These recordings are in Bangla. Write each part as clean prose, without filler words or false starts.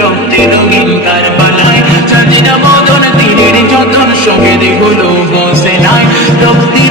রক্তে রঙিন কারবালায় চাঁদিনা বদন তীরের যতন শহীদ হলো হোসেনায়। রক্তে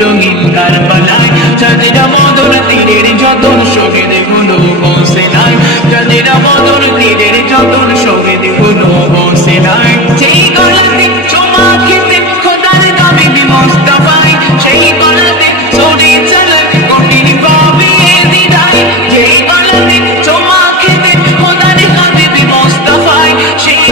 রঙিন কারবালায় চাঁদিনা বদন তীরের যতন শহীদ হলো হোসেনায়। চাঁদিনা বদন তীরের যতন শহীদ হলো হোসেনায়। সেই গলাতে চুমা খেতে খোদার দাবি মুস্তাফায়, সেই গলাতে ছড়ি চালায় কঠিন পাবে দিদায়। সেই গলাতে চুমা খেতে খোদার দাবি মুস্তাফায়, সেই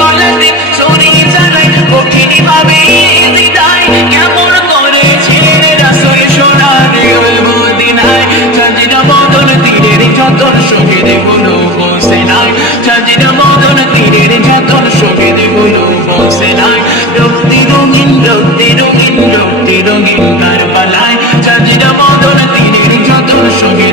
গলাতে ছড়ি চালায় কঠিন পাবে দিদায়। কেমন করেছেন রাসূল সোনার মদিনায়, চাঁদিনা বদন তীরের যতন শহীদ হলো